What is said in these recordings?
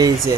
এই যে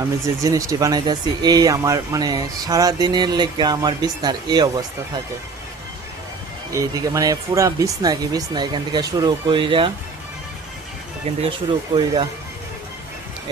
আমি যে জিনিসটি বানাইতেছি, এই আমার মানে সারা দিনের লেগে আমার বিছনার এই অবস্থা থাকে। এইদিকে মানে পুরা বিছনা কি বিছনা, এখান থেকে শুরু কইরা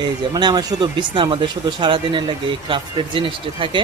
এই যে মানে আমার শুধু বিছনার মধ্যে শুধু সারা দিনের লেগে এই ক্রাফটের জিনিসটি থাকে।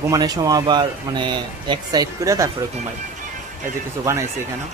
ঘুমানোর সময় আবার মানে এক সাইড করে তারপরে ঘুমাই। এই যে কিছু বানাইছি এখানে।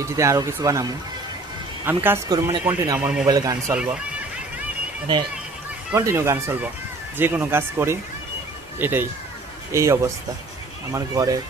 এটিতে আরো কিছু বানাবো। আমি কাজ করি মানে কন্টিনিউ আমার মোবাইলে গান চলবো, মানে কন্টিনিউ গান চলবো, যে কোনো কাজ করি। এটাই এই অবস্থা আমার ঘরের।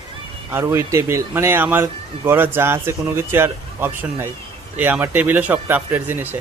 আর ওই টেবিল মানে আমার ঘরে যা আছে কোনো কিছু আর অপশন নাই। এই আমার টেবিলে সব ক্রাফটের জিনিসে।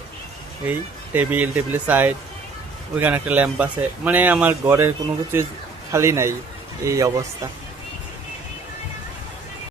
এই টেবিলের সাইড, ওইখানে একটা ল্যাম্প আছে, মানে আমার ঘরের কোনো কিছু খালি নাই। এই অবস্থা।